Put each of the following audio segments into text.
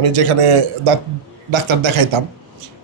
আমি যেখানে দাঁত ডাক্তার দেখাইতাম,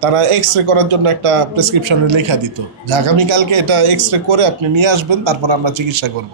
তারা এক্স রে করার জন্য একটা প্রেসক্রিপশনে লেখা দিত যে আগামীকালকে এটা এক্স রে করে আপনি নিয়ে আসবেন, তারপর আমরা চিকিৎসা করব।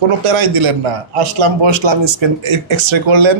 কোনো প্যারাই দিলেন না, আসলাম বসলাম, এক্স রে করলেন,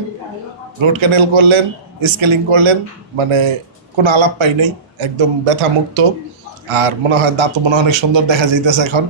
রোড ক্যানেল করলেন, স্কেলিং করলেন, মানে কোনো আলাপ পাই নেই, একদম ব্যথা মুক্ত। আর মনে হয় দাঁতও মনে হয় অনেক সুন্দর দেখা যাইতেছে এখন।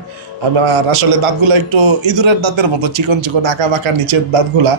আমার আসলে দাঁতগুলো একটু ইঁদুরের দাঁতের মতো চিকন চিকন আঁকা বাঁকা নিচের দাঁতগুলা,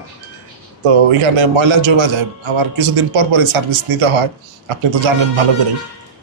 তো ওইখানে ময়লা জমা যায়, আমার কিছুদিন পর পরই সার্ভিস নিতে হয়, আপনি তো জানেন ভালো করেই।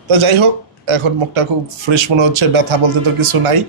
তো যাই হোক, এখন মুখটা খুব ফ্রেশ মনে হচ্ছে, ব্যথা বলতে তো কিছু নাই,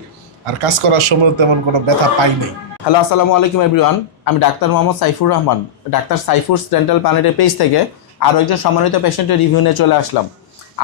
আর কাজ করার সময় তেমন কোনো ব্যথা পাই নাই। হ্যালো, আসসালামু আলাইকুম এভরিওয়ান। আমি doctor Mohammad Saifur Rahman, doctor সাইফুরস dental প্ল্যানেটের page থেকে আরও একজন সম্মানিত পেশেন্টের রিভিউ নিয়ে চলে আসলাম।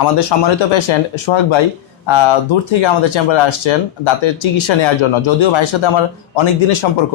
আমাদের সম্মানিত পেশেন্ট সোহাগ ভাই দূর থেকে আমাদের চেম্বারে আসছেন দাঁতের চিকিৎসা নেওয়ার জন্য। যদিও ভাইয়ের সাথে আমার অনেক দিনের সম্পর্ক,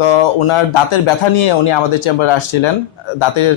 তো ওনার দাঁতের ব্যথা নিয়ে উনি আমাদের চেম্বারে আসছিলেন দাঁতের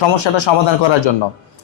সমস্যাটা সমাধান করার জন্য।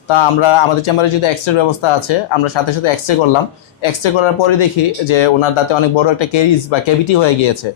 তা আমরা আমাদের চেম্বারে যদি এক্সরের ব্যবস্থা আছে, আমরা সাথে সাথে এক্সরে করলাম। এক্সরে করার পরে দেখি যে ওনার দাঁতে অনেক বড় একটা কেরিজ বা ক্যাভিটি হয়ে গিয়েছে।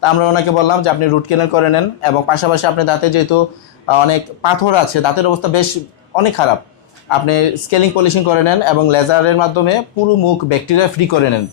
তা আমরা ওনাকে বললাম যে আপনি রুট ক্যানেল করে নেন, এবং পাশাপাশি আপনার দাঁতে যেহেতু অনেক পাথর আছে, দাঁতের অবস্থা বেশ অনেক খারাপ, আপনি স্কেলিং পলিশিং করে নেন এবং লেজারের মাধ্যমে পুরো মুখ ব্যাকটেরিয়া ফ্রি করে নেন।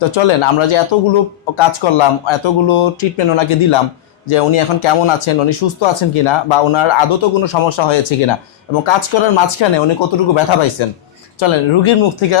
তো চলেন, আমরা যে এতগুলো কাজ করলাম, এতগুলো ট্রিটমেন্ট ওনাকে দিলাম, যে উনি এখন কেমন আছেন, উনি সুস্থ আছেন কিনা, বা ওনার আদতও কোনো সমস্যা হয়েছে কিনা, এবং কাজ করার মাঝখানে উনি কতটুকু ব্যথা পাইছেন। চলেন রুগীর মুখ থেকে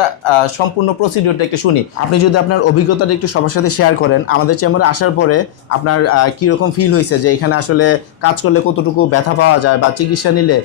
সম্পূর্ণ প্রসিডিওরটা একটু শুনি। আপনি যদি আপনার অভিজ্ঞতাটা একটু সবার সাথে শেয়ার করেন, আমাদের চেম্বারে আসার পরে আপনার কীরকম ফিল হয়েছে, যে এখানে আসলে কাজ করলে কতটুকু ব্যথা পাওয়া যায়, বা চিকিৎসা নিলে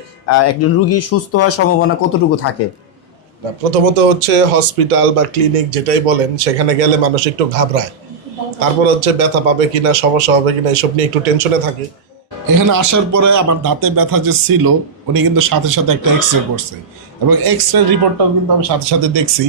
একজন রুগী সুস্থ হওয়ার সম্ভাবনা কতটুকু থাকে। প্রথমত হচ্ছে হসপিটাল বা ক্লিনিক যেটাই বলেন, সেখানে গেলে মানুষ একটু ঘাবড়ায়, তারপর হচ্ছে ব্যথা পাবে কিনা, সমস্যা হবে কিনা, এইসব নিয়ে একটু টেনশনে থাকে। এখানে আসার পরে আমার দাঁতে ব্যথা যে ছিল, উনি কিন্তু সাথে সাথে একটা এক্স রে করছে, এবং এক্স রে রিপোর্টটাও কিন্তু আমি সাথে সাথে দেখছি।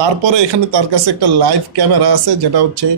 তারপরে এখানে তার কাছে একটা লাইভ ক্যামেরা আছে, যেটা হচ্ছে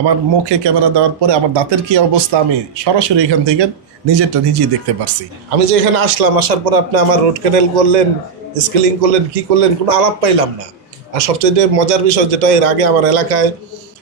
আমার মুখে ক্যামেরা দেওয়ার পরে আমার দাঁতের কি অবস্থা আমি সরাসরি এখান থেকে নিজেরটা নিজেই দেখতে পারছি। আমি যে এখানে আসলাম, আসার পরে আপনি আমার রোড ক্যানেল করলেন, স্কেলিং করলেন, কি করলেন, কোনো আলাপ পাইলাম না। আর সবচেয়ে মজার বিষয় যেটা, এর আগে আমার এলাকায়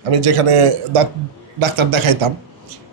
আমি যেখানে দাঁত ডাক্তার দেখাইতাম,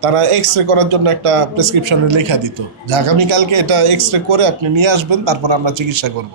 তারা এক্স রে করার জন্য একটা প্রেসক্রিপশনে লেখা দিত যে আগামীকালকে এটা এক্স রে করে আপনি নিয়ে আসবেন, তারপর আমরা চিকিৎসা করব।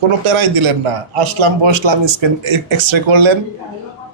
কোনো প্যারাই দিলেন না, আসলাম বসলাম, এক্স রে করলেন,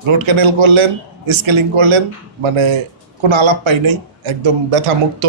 রোড ক্যানেল করলেন, স্কেলিং করলেন, মানে কোনো আলাপ পাই নেই, একদম ব্যথা মুক্ত।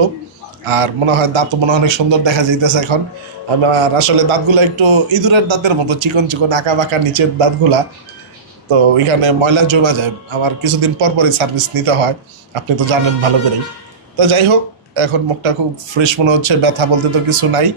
আর মনে হয় দাঁতও মনে হয় অনেক সুন্দর দেখা যাইতেছে এখন। আমার আসলে দাঁতগুলো একটু ইঁদুরের দাঁতের মতো চিকন চিকন আঁকা বাঁকা নিচের দাঁতগুলা, তো ওইখানে ময়লা জমা যায়, আমার কিছুদিন পর পরই সার্ভিস নিতে হয়, আপনি তো জানেন ভালো করেই। তো যাই হোক, এখন মুখটা খুব ফ্রেশ মনে হচ্ছে, ব্যথা বলতে তো কিছু নাই,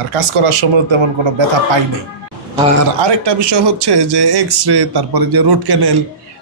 আর কাজ করার সময় তেমন কোনো ব্যথা পাই নাই। আর আরেকটা বিষয় হচ্ছে যে এক্স রে, তারপরে যে রুট ক্যানেল,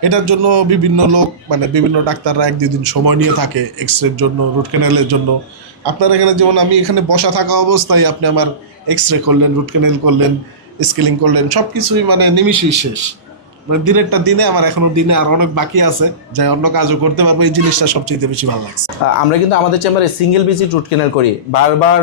এটার জন্য বিভিন্ন লোক, মানে বিভিন্ন ডাক্তাররা 1-2 দিন সময় নিয়ে থাকে এক্স রের জন্য, রুট ক্যানেলের জন্য। আপনার এখানে যেমন আমি এখানে বসা থাকা অবস্থায় আপনি আমার এক্স রে করলেন, রুট ক্যানেল করলেন, স্কেলিং করলেন, সব কিছুই মানে নিমিষেই শেষ। মানে দিনেরটা দিনে, আমার এখনো দিনে আর অনেক বাকি আছে, যাই অন্য কাজও করতে পারবো, এই জিনিসটা সবচেয়ে বেশি ভালো লাগছে। আমরা কিন্তু আমাদের চেম্বারে সিঙ্গেল ভিজিট রুট ক্যানেল করি, বারবার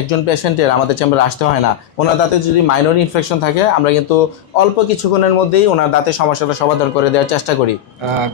একজন পেশেন্টের আমাদের চেম্বারে আসতে হয় না। ওনার দাঁতে যদি মাইনর ইনফেকশন থাকে, আমরা কিন্তু অল্প কিছুক্ষণের মধ্যেই ওনার দাঁতের সমস্যাটা সমাধান করে দেওয়ার চেষ্টা করি।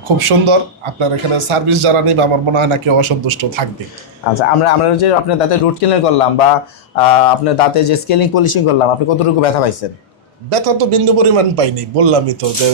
খুব সুন্দর, আপনার এখানে সার্ভিস যারা নেবে আমার মনে হয় না কেউ অসন্তুষ্ট থাকবে। আচ্ছা, আমরা যে আপনার দাঁতে রুট ক্যানেল করলাম, বা আপনার দাঁতে যে স্কেলিং পলিশিং করলাম, আপনি কতটুকু ব্যথা পাইছেন? ব্যথা তো বিন্দু পরিমাণ পাইনি, বললামই তো যে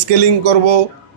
স্কেলিং করব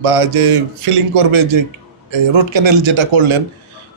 বা যে ফিলিং করবে, যে রোড ক্যানেল যেটা করলেন,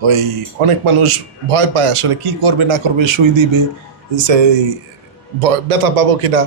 ওই অনেক মানুষ ভয় পায় আসলে কি করবে না করবে, সুই দিবে, সেই ব্যথা পাবো কিনা।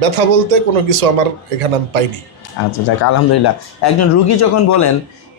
ব্যথা বলতে কোনো কিছু আমার এখানে আমি পাইনি। আচ্ছা, যাক আলহামদুলিল্লাহ। একজন রুগী যখন বলেন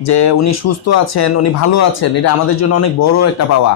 যে উনি সুস্থ আছেন, উনি ভালো আছেন, এটা আমাদের জন্য অনেক বড় একটা পাওয়া।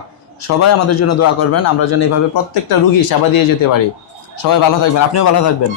সবাই আমাদের জন্য দোয়া করবেন, আমরা যেন এইভাবে প্রত্যেকটা রুগী সেবা দিয়ে যেতে পারি। সবাই ভালো থাকবেন, আপনিও ভালো থাকবেন।